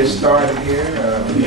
get started here. You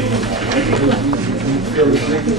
feel the signal?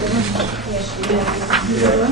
Yeah.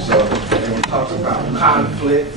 So we're going to talk about conflict.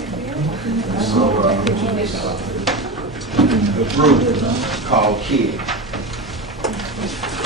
So the group is called KID.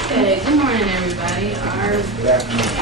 Okay, good morning, everybody. Good afternoon.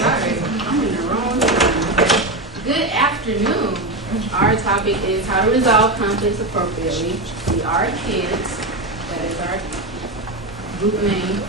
Sorry, I'm in the wrong time. Good afternoon. Our topic is how to resolve conflicts appropriately. We are kids. That is our group name.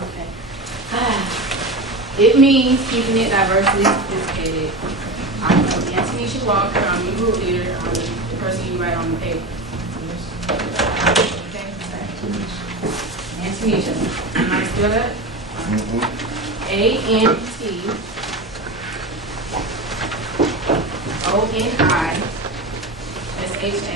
Okay. It means keeping it diversely sophisticated. I'm Antonisha Walker. I'm the group leader. I'm the person you write on the paper. Antonisha. Am I still up? A-N-T-O-N-I-S-H-A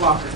Walker.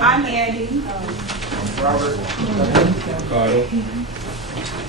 I'm Andy. Robert. Carter.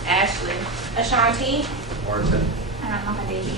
Ashley. Ashanti. Martin. And I'm Mama Davy.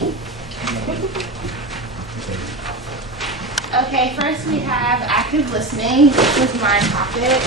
Okay, first we have active listening, which is my topic.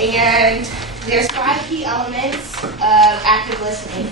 And there's 5 key elements of active listening.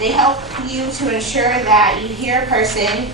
They help you to ensure that you hear a person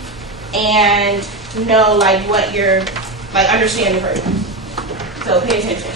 and know what you're understand the person. So pay attention.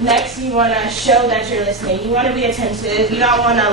Next, you want to show that you're listening. You want to be attentive. You don't want to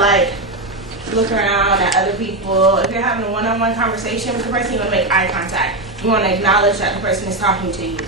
look around at other people. If you're having a one-on-one conversation with the person, you want to make eye contact. You want to acknowledge that the person is talking to you.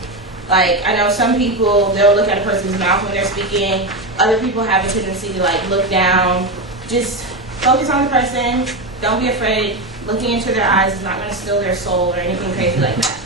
I know some people, they'll look at a person's mouth when they're speaking. Other people have a tendency to look down. Just focus on the person. Don't be afraid. Looking into their eyes is not going to steal their soul or anything crazy like that.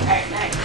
All right, next.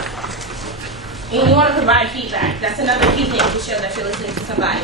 And you want to provide feedback. That's another key thing to show that you're listening to somebody.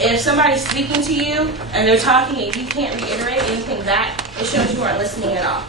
If somebody's speaking to you and they're talking and you can't reiterate anything back, it shows you aren't listening at all.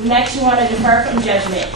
Next, you want to defer from judgment.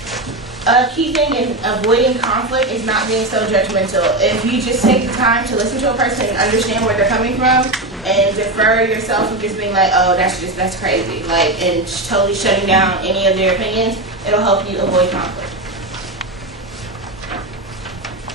A key thing in avoiding conflict is not being so judgmental. If you just take the time to listen to a person and understand where they're coming from and defer yourself from just being oh, that's crazy, and totally shutting down any of their opinions, it'll help you avoid conflict.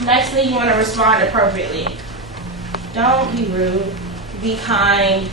Nextly, you want to respond appropriately. Don't be rude. Be kind.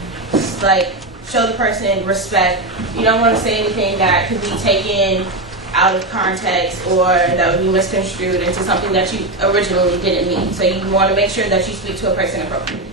Show the person respect. You don't want to say anything that could be taken out of context or that would be misconstrued into something that you originally didn't mean. So you want to make sure that you speak to a person appropriately.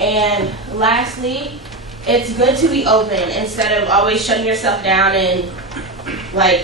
And lastly, it's good to be open instead of always shutting yourself down and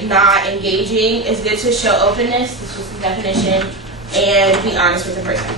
not engaging. It's good to show openness, this was the definition, and be honest with the person.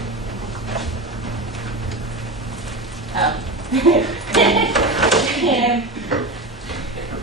And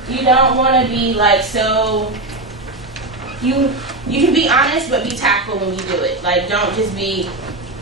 you don't want to be so. You can be honest, but be tactful when you do it. Don't just be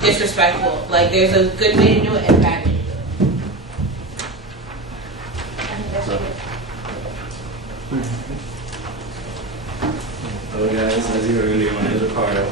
disrespectful. There's a good way to do it and a bad way to do it. I think that's it. Hello guys, as you earlier when I was a part of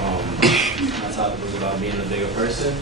my topic was about being a bigger person,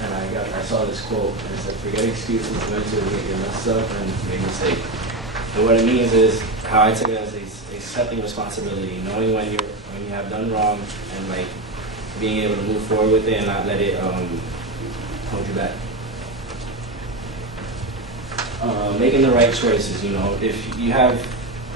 and I saw this quote and it said, "Forget excuses, learn to admit your mess up and make mistakes." And what it means is how I take it as accepting responsibility, knowing when you have done wrong, and being able to move forward with it and not let it hold you back. Making the right choices. If you have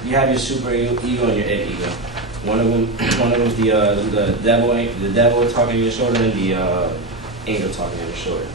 your super ego and your id ego. One of them is the devil talking on your shoulder, and the angel talking on your shoulder.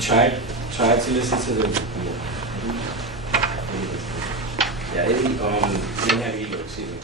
Try to listen to the you have your ego, excuse me.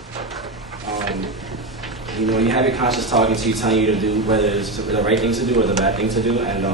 You have your conscience talking to you, telling you to do whether it's the right thing to do or the bad thing to do, and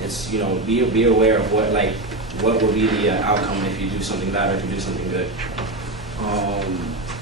it's be aware of what will be the outcome if you do something bad or if you do something good.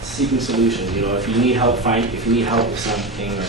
Seeking solutions. If you need help with something or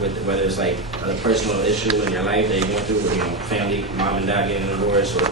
with whether it's a personal issue in your life that you're going through, with family, mom and dad getting divorced, or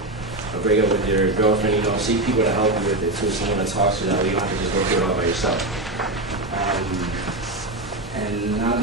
break up with your girlfriend, seek people to help you with it too, someone to talk to, that way you don't have to just go through it all by yourself. And now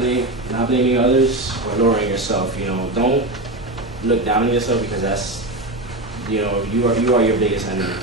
not blaming others or lowering yourself. You know, don't look down on yourself, because that's, you know, you are your biggest enemy.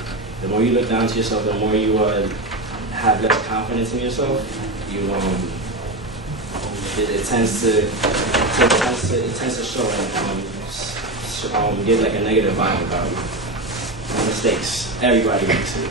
The more you look down to yourself, the more you have less confidence in yourself. You it tends to show and give like a negative vibe about you. Mistakes. Everybody makes it.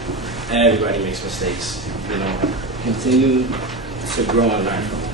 Everybody makes mistakes. You know, continue to grow and learn from them.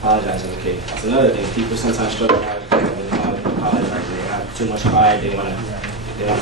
Apologizing, okay. That's another thing. People sometimes struggle with apologizing. They have too much pride. They wanna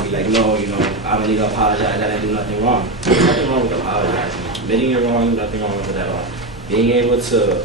be like, no, you know, I don't need to apologize. I didn't do nothing wrong. There's nothing wrong with apologizing. Admitting you're wrong, nothing wrong with it at all. Being able to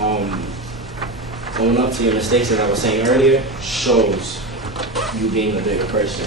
own up to your mistakes, as I was saying earlier, shows you being a bigger person.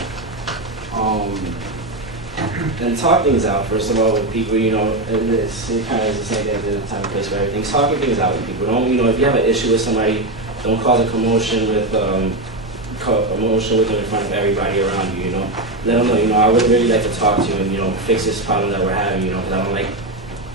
And talk things out, first of all, with people. You know, it kind of is the same thing, there's a time and place for everything. Talking things out with people. Don't, you know, if you have an issue with somebody, don't cause a commotion with them in front of everybody around you. You know, let them know, you know, I would really like to talk to you and, you know, fix this problem that we're having. You know, because I don't like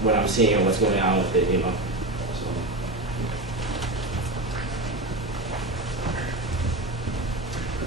what I'm seeing and what's going on with it. You know.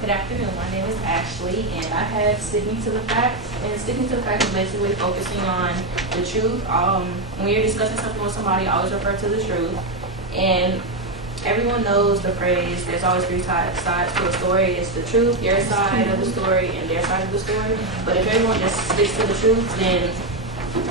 Good afternoon, my name is Ashley, and I had sticking to the facts. And sticking to the facts is basically focusing on the truth. When you're discussing something with somebody, always refer to the truth. And everyone knows the phrase, there's always three sides to a story. It's the truth, your side of the story, and their side of the story. But if everyone just sticks to the truth, then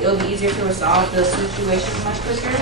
it'll be easier to resolve the situation much quicker.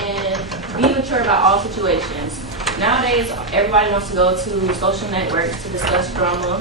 And be mature about all situations. Nowadays, everybody wants to go to social networks to discuss drama,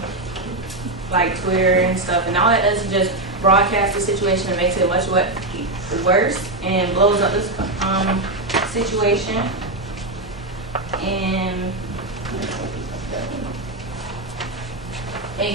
like Twitter and stuff, and all that does is just broadcast the situation and makes it much worse and blows up this situation. And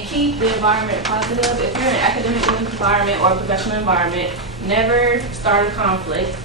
keep the environment positive. If you're in an academic environment or a professional environment, never start a conflict.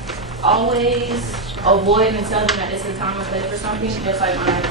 Always avoid and tell them that this is time and place for something, just like my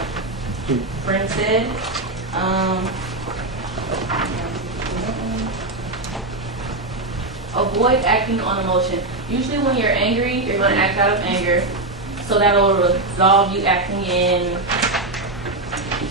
friend said. Avoid acting on emotion. Usually when you're angry, you're going to act out of anger, so that will resolve you acting in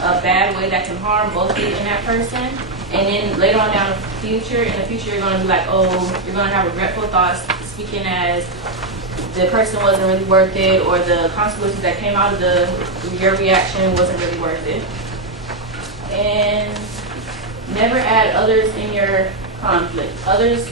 a bad way that can harm both you and that person. And then later on down in the future, you're going to be like, oh, you're going to have regretful thoughts, speaking as the person wasn't really worth it, or the consequences that came out of your reaction wasn't really worth it. And never add others in your conflict. Others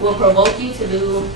will provoke you to do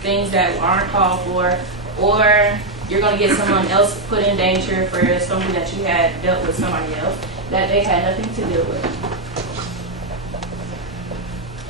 things that aren't called for, or you're going to get someone else put in danger for something that you had dealt with somebody else that they had nothing to deal with.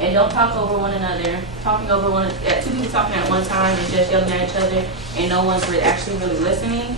And don't talk over one another. Two people talking at one time and just yelling at each other, and no one's actually really listening.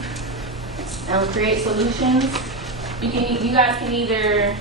And create solutions. You guys can either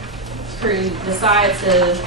decide to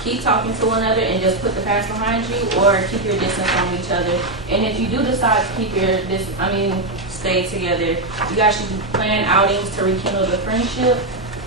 keep talking to one another and just put the past behind you, or keep your distance from each other. And if you do decide to keep stay together, you guys should plan outings to rekindle the friendship.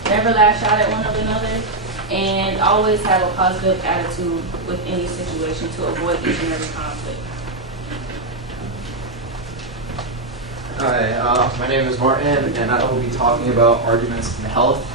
Never lash out at one another. And always have a positive attitude with any situation to avoid each and every conflict. Hi, my name is Martin, and I will be talking about arguments in health.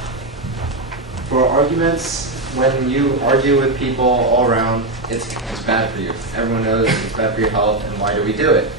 For arguments, when you argue with people all around, it's bad for you. Everyone knows it's bad for your health, and why do we do it?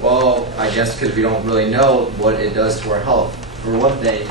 Well, I guess because we don't really know what it does to our health. For one thing,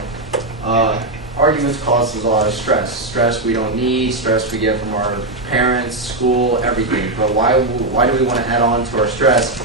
arguments causes a lot of stress. Stress we don't need, stress we get from our parents, school, everything. But why do we want to add on to our stress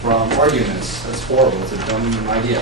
from arguments? That's horrible. It's a dumb idea.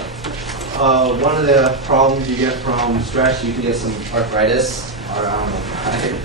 One of the problems you get from stress, you can get some arthritis, or I don't know why.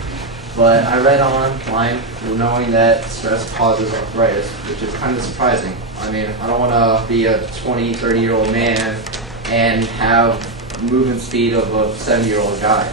But I read online knowing that stress causes arthritis, which is kind of surprising. I mean, I don't want to be a 20, 30-year-old man and have movement speed of a 70-year-old guy.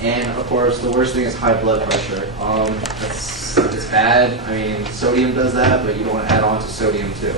And of course, the worst thing is high blood pressure. It's bad. I mean, sodium does that, but you don't want to add on to sodium too.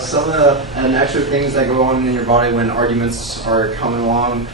Some of the extra things that go on in your body when arguments are coming along,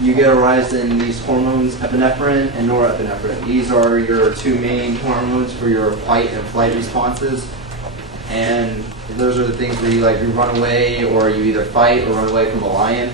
you get a rise in these hormones, epinephrine and norepinephrine. These are your two main hormones for your fight and flight responses. And those are the things where you run away, or you either fight or run away from a lion.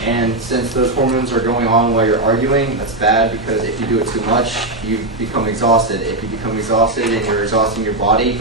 And since those hormones are going on while you're arguing, that's bad, because if you do it too much, you become exhausted. If you become exhausted and you're exhausting your body,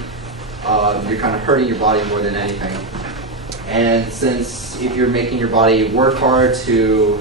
you're kind of hurting your body more than anything. And since if you're making your body work hard to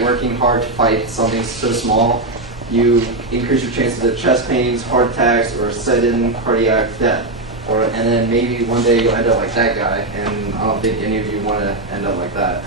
working hard to fight something so small, you increase your chances of chest pains, heart attacks, or sudden cardiac death. And then maybe one day you'll end up like that guy, and I don't think any of you want to end up like that.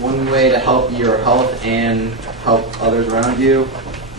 One way to help your health and help others around you,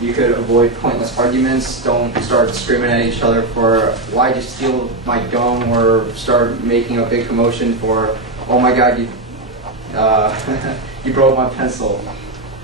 you could avoid pointless arguments. Don't start screaming at each other for, why'd you steal my gum, or start making a big commotion for, oh my god, you you broke my pencil.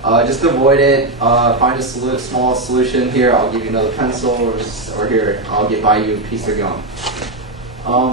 Just avoid it. Find a small solution. Here, I'll give you another pencil, or here, I'll buy you a piece of gum.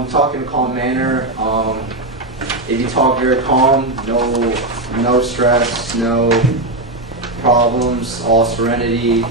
Talk in a calm manner. If you talk very calm, no stress, no problems, all serenity,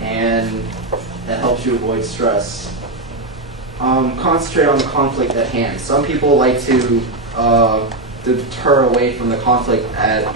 and that helps you avoid stress. Concentrate on the conflict at hand. Some people like to deter away from the conflict at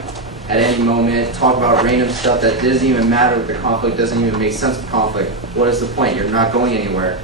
any moment, talk about random stuff that doesn't even matter with the conflict, doesn't even make sense with conflict. What is the point? You're not going anywhere.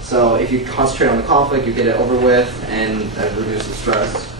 So if you concentrate on the conflict, you get it over with, and that reduces stress.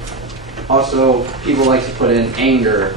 Also, people like to put in anger,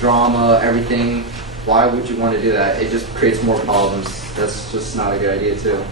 drama, everything. Why would you want to do that? It just creates more problems. That's just not a good idea too.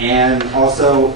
And also,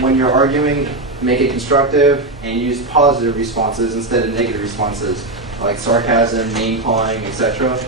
when you're arguing, make it constructive and use positive responses instead of negative responses, like sarcasm, name calling, etc.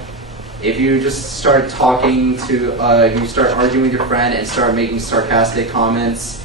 If you just start talking to, you start arguing with your friend and start making sarcastic comments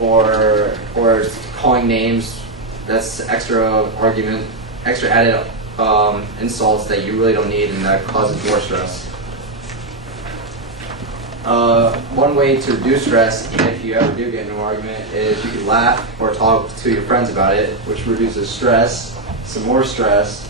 or calling names, that's extra added insults that you really don't need, and that causes more stress. One way to reduce stress, if you ever do get into an argument, is you can laugh or talk to your friends about it, which reduces stress, some more stress,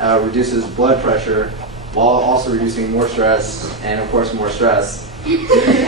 reduces blood pressure, while also reducing more stress, and of course more stress.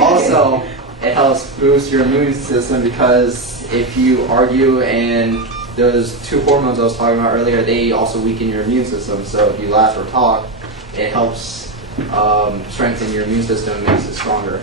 Also, it helps boost your immune system, because if you argue and those two hormones I was talking about earlier, they also weaken your immune system. So if you laugh or talk, it helps strengthen your immune system, makes it stronger.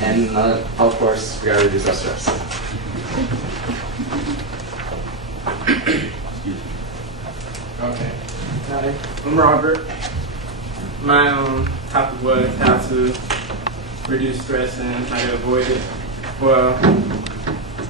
And of course, we gotta reduce our stress. Okay. Hi, I'm Robert. My topic was how to reduce stress and how to avoid it. Well,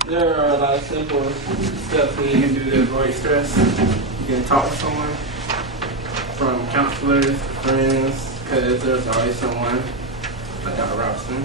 there are a lot of simple steps that you can do to avoid stress. You can talk to someone, from counselors to friends, because there's always someone, like Dr. Robinson.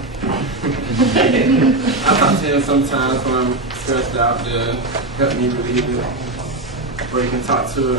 I talk to him sometimes when I'm stressed out to help me relieve it. Or you can talk to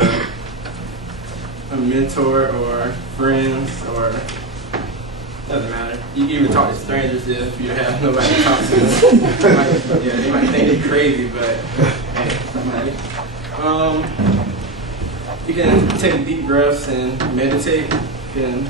a mentor or friends, or doesn't matter. You can even talk to strangers if you have nobody to talk to. They might think you're crazy, but hey, somebody. You can take deep breaths and meditate. You can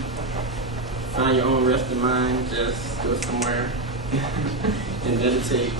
find your own rest of mind. Just go somewhere and meditate.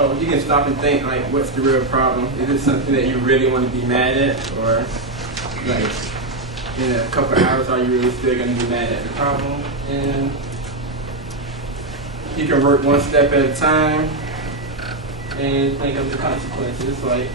Oh, you can stop and think, like, what's the real problem? Is it something that you really want to be mad at? Or, like, in a couple of hours, are you really still going to be mad at the problem? And you can work one step at a time and think of the consequences. Like,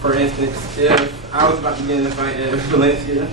for instance, if I was about to get in a fight at Valencia,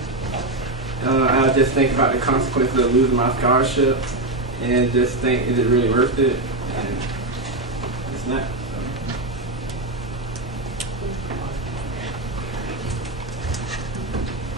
I would just think about the consequences of losing my scholarship and just think, is it really worth it? And it's not.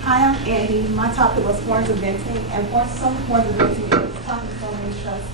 Hi, I'm Andy. My topic was forms of venting, and some forms of venting is talking to someone you trust.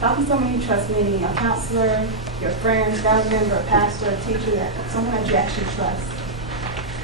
Talking to someone you trust, meaning a counselor, your friend, family member, a pastor, a teacher, someone that you actually trust.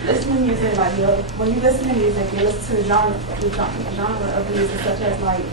listen to music, like when you listen to music, you listen to the genre of music, such as like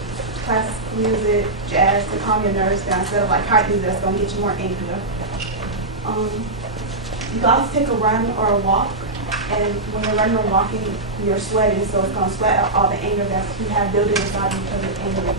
classical music, jazz, to calm your nerves down, instead of like hype music that's gonna get you more angry. You can also take a run or a walk, and when you're running or walking, you're sweating, so it's gonna sweat out all the anger that you have built inside you because of anger.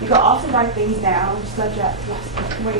You can also write things down, such as when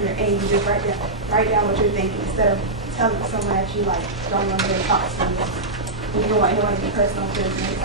you're angry, just write down what you're thinking instead of telling someone that you like don't want to talk to you. You don't want anyone to be personal business.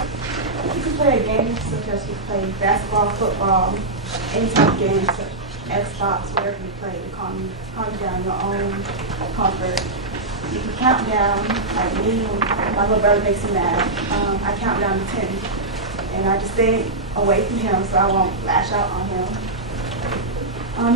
You can play a game such as you play basketball, football, any type of game, such as Xbox, whatever you play, to calm down your own comfort. You can count down, like me, my little brother makes me mad. I count down to 10, and I just stay away from him so I won't lash out on him.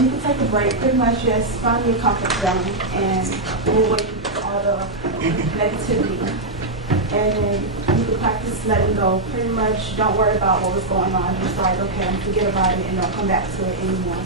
You can take a break, pretty much just find your comfort zone and move away from all the negativity. And then you can practice letting go. Pretty much don't worry about what was going on. Just like, okay, forget about it and don't come back to it anymore.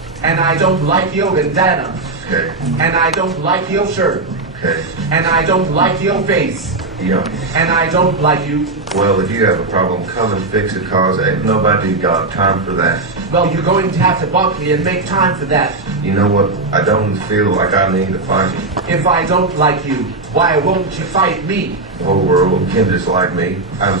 And I don't like your bandana. Okay. And I don't like your shirt. Okay. And I don't like your face. Yeah. And I don't like you. Well, if you have a problem, come and fix it, cause ain't nobody got time for that. Well, you're going to have to bump me and make time for that. You know what? I don't feel like I need to fight you. If I don't like you, why won't you fight me? The whole world can dislike me. I'm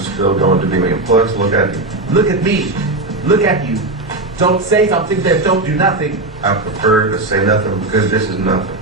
still going to be me. Plus, look at you. Look at me. Look at you. Don't say something, then don't do nothing. I prefer to say nothing because this is nothing.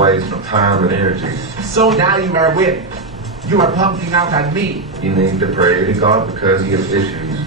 Waste of time and energy. So now you are a win. You are pumping out on me. You need to pray to God because you have issues.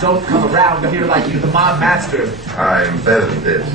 Don't come around here like you're the mob master. I am better than this.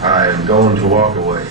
I am going to walk away.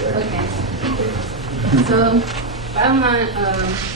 Okay. So, bottom line,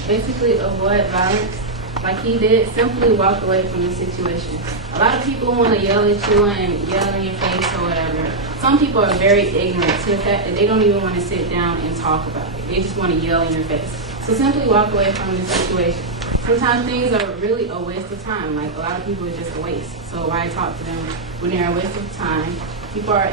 basically avoid violence. Like he did, simply walk away from the situation. A lot of people want to yell at you and yell in your face or whatever. Some people are very ignorant to the fact that they don't even want to sit down and talk about it. They just want to yell in your face. So simply walk away from the situation. Sometimes things are really a waste of time. Like a lot of people are just a waste. So why talk to them when they're a waste of time? People are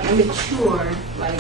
immature. Like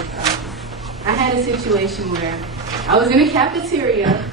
I had a situation where I was in a cafeteria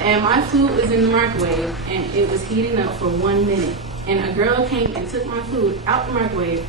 and my food was in the microwave and it was heating up for 1 minute. And a girl came and took my food out the microwave,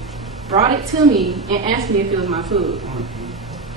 brought it to me, and asked me if it was my food.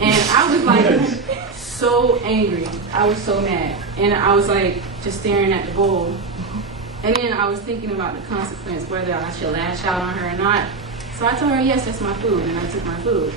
And I was like so angry. I was so mad. And I was like just staring at the bowl. And then I was thinking about the consequence, whether I should lash out on her or not. So I told her, yes, that's my food, and I took my food.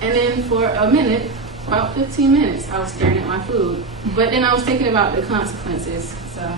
And then for a minute, about 15 minutes, I was staring at my food. But then I was thinking about the consequences, so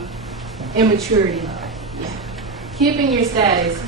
immaturity. Keeping your status.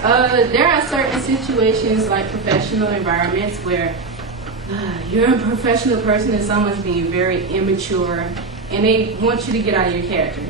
There are certain situations like professional environments where you're a professional person and someone's being very immature and they want you to get out of your character.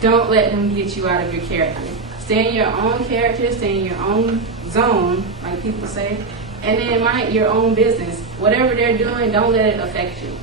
Don't let them get you out of your character. Stay in your own character, stay in your own zone, like people say, and then mind your own business. Whatever they're doing, don't let it affect you.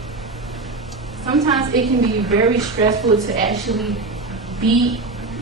Sometimes it can be very stressful to actually beat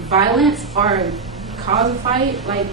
violence or cause a fight. Like,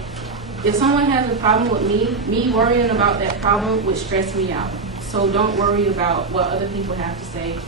if someone has a problem with me worrying about that problem would stress me out. So don't worry about what other people have to say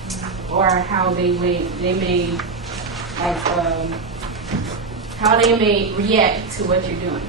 or how they may react to what you're doing.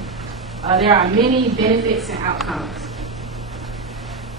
There are many benefits and outcomes.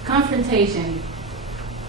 Confrontation.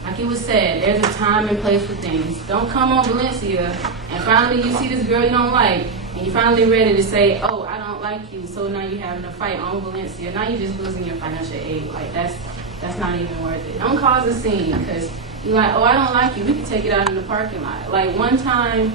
Like it was said, there's a time and place for things. Don't come on Valencia and finally you see this girl you don't like and you're finally ready to say, oh, I don't like you, so now you're having a fight on Valencia. Now you're just losing your financial aid. Like that's not even worth it. Don't cause a scene because you're like, oh, I don't like you. We can take it out in the parking lot. Like one time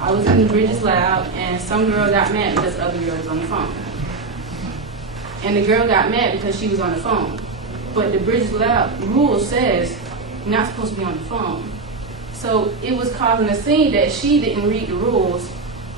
I was in the Bridges Lab and some girl got mad because the other girl was on the phone. And the girl got mad because she was on the phone. But the Bridges Lab rule says you're not supposed to be on the phone. So it was causing a scene that she didn't read the rules.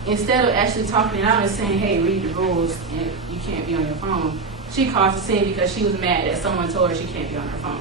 Instead of actually talking it out and saying, hey, read the rules and you can't be on your phone, she caused a scene because she was mad that someone told her she can't be on her phone.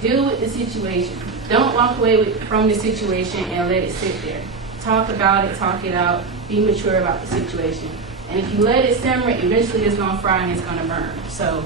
Deal with the situation. Don't walk away from the situation and let it sit there. Talk about it, talk it out, be mature about the situation. And if you let it simmer, eventually it's going to fry and it's going to burn. So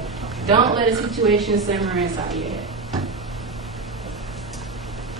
Don't let a situation simmer inside your head.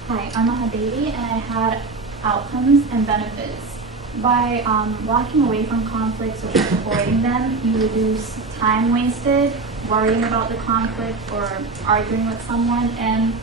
Hi, I'm Maha Baby, and I had outcomes and benefits. By walking away from conflicts or just avoiding them, you reduce time wasted worrying about the conflict or arguing with someone, and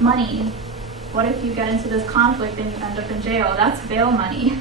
money. What if you get into this conflict and you end up in jail? That's bail money.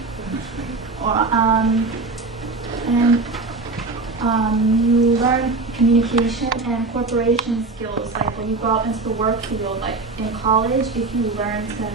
You learn communication and cooperation skills, like when you go out into the work field, like in college, if you learn to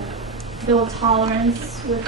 build tolerance with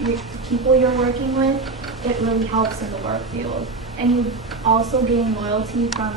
the people you're working with, it really helps in the work field. And you also gain loyalty from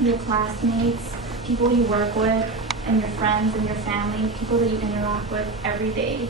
your classmates, people you work with, and your friends and your family, people that you interact with every day.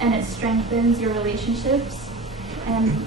And it strengthens your relationships. And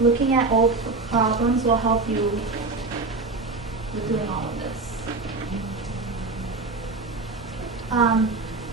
looking at old problems will help you with doing all of this.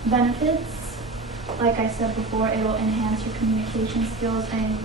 Benefits, like I said before, it will enhance your communication skills and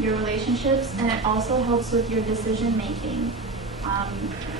your relationships, and it also helps with your decision making.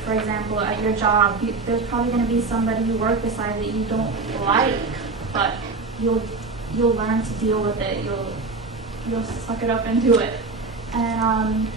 For example, at your job, there's probably going to be somebody you work beside that you don't like, but you'll learn to deal with it. You'll suck it up and do it. And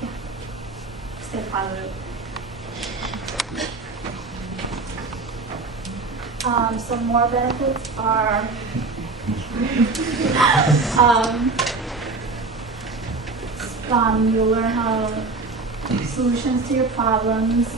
yeah, stay positive. Some more benefits are you'll learn how solutions to your problems.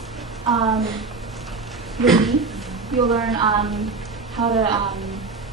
You'll learn how to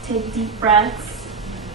take deep breaths,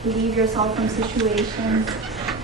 relieve yourself from situations,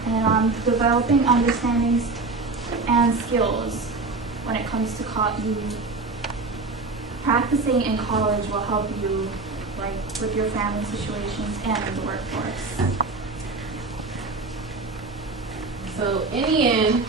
and developing understandings and skills when it comes to you. Practicing in college will help you, like with your family situations and in the workforce. So in the end,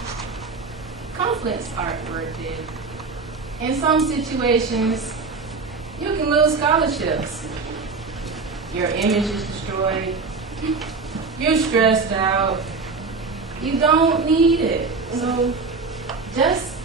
conflicts aren't worth it. In some situations, you can lose scholarships. Your image is destroyed. You're stressed out. You don't need it. So just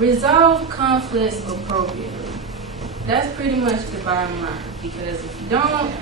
resolve conflicts appropriately. That's pretty much the bottom line. Because if you don't,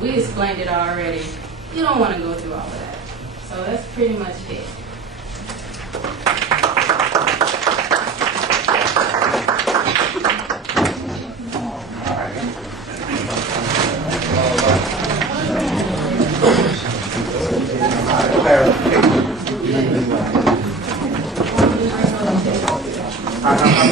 we explained it already, you don't want to go through all of that. So that's pretty much it.